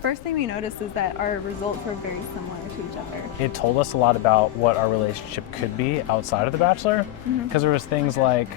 first thing we noticed is that our results were very similar to each other. It told us a lot about what our relationship could be outside of The Bachelor, because there was things like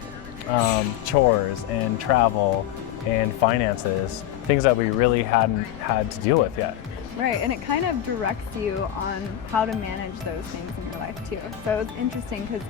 chores and travel and finances, things that we really hadn't had to deal with yet. Right, and it kind of directs you on how to manage those things in your life too. So it's interesting because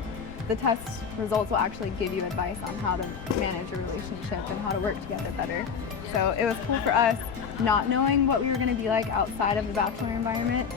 the test results will actually give you advice on how to manage a relationship and how to work together better. So it was cool for us, not knowing what we were going to be like outside of the Bachelor environment.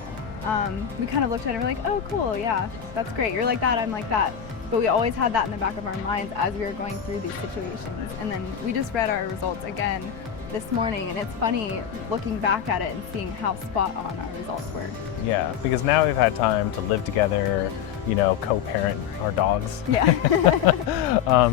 We kind of looked at it and we're like, oh cool, yeah, that's great. You're like that, I'm like that. But we always had that in the back of our minds as we were going through these situations. And then we just read our results again this morning, and it's funny looking back at it and seeing how spot on our results were. Yeah, because now we've had time to live together, you know, co-parent our dogs. Yeah.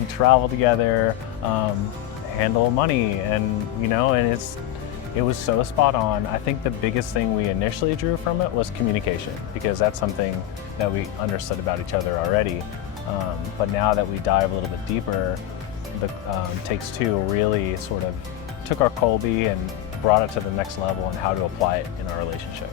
Travel together, handle money, and you know, and it was so spot on. I think the biggest thing we initially drew from it was communication, because that's something that we understood about each other already. But now that we dive a little bit deeper, the Takes Two really sort of took our Colby and brought it to the next level and how to apply it in our relationship.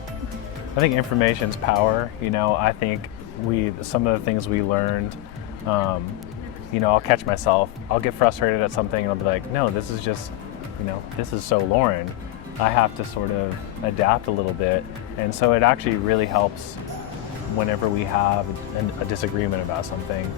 I think information's power. You know, I think some of the things we learned, you know, I'll catch myself, I'll get frustrated at something and I'll be like, no, this is just, you know, this is so Lauren. I have to sort of adapt a little bit. And so it actually really helps whenever we have a disagreement about something.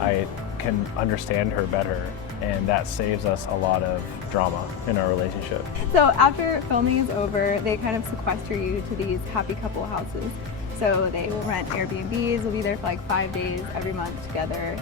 I can understand her better, and that saves us a lot of drama in our relationship. So after filming is over, they kind of sequester you to these happy couple houses. So they will rent Airbnbs, we'll be there for like 5 days every month together,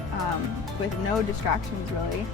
with no distractions really.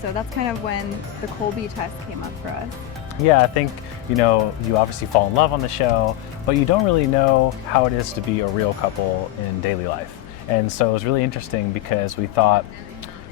So that's kind of when the Colby test came up for us. Yeah, I think, you know, you obviously fall in love on the show, but you don't really know how it is to be a real couple in daily life. And so it was really interesting because we thought,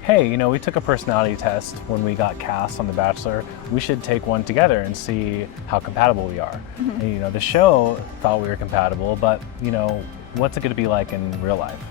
hey, you know, we took a personality test when we got cast on The Bachelor. We should take one together and see how compatible we are. And, you know, the show thought we were compatible, but, you know, what's it going to be like in real life?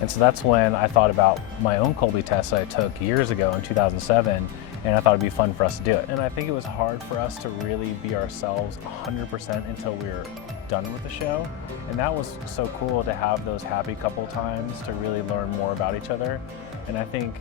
And so that's when I thought about my own Colby test that I took years ago in 2007, and I thought it'd be fun for us to do it. And I think it was hard for us to really be ourselves 100% until we were done with the show. And that was so cool to have those happy couple times to really learn more about each other. And I think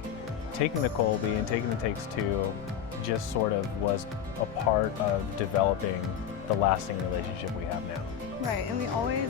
taking the Colby and taking the Takes Two just sort of was a part of developing the lasting relationship we have now. Right, and we always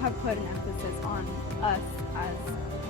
have put an emphasis on us as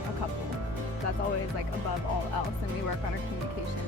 a couple. That's always like above all else, and we work on our communication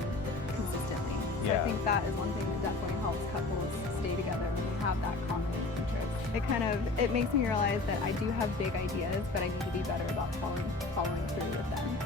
consistently. So Yeah. I think that is one thing that definitely helps couples stay together when we have that common interest. It makes me realize that I do have big ideas, but I need to be better about following through with them.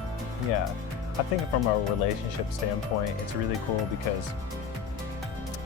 Yeah, I think from a relationship standpoint, it's really cool because,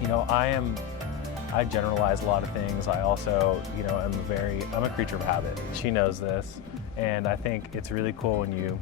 you know, I generalize a lot of things. I also, you know, I'm a creature of habit. She knows this, and I think it's really cool when you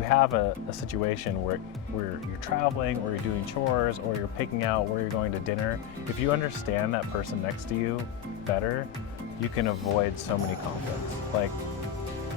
have a situation where you're traveling, or you're doing chores, or you're picking out where you're going to dinner. If you understand that person next to you better, you can avoid so many conflicts. Like,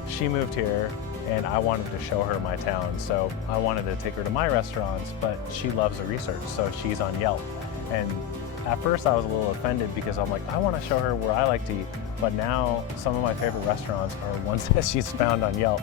she moved here, and I wanted to show her my town, so I wanted to take her to my restaurants, but she loves the research, so she's on Yelp. And at first I was a little offended because I'm like, I want to show her where I like to eat, but now some of my favorite restaurants are ones that she's found on Yelp,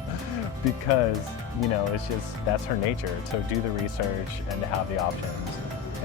because, you know, it's just, that's her nature, to do the research and to have the options.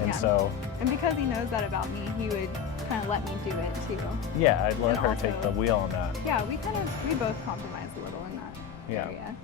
And Yeah. And because he knows that about me, he would kind of let me do it too. Yeah, I'd let And her also- take the wheel on that. Yeah, we both compromise a little in that Yeah. area.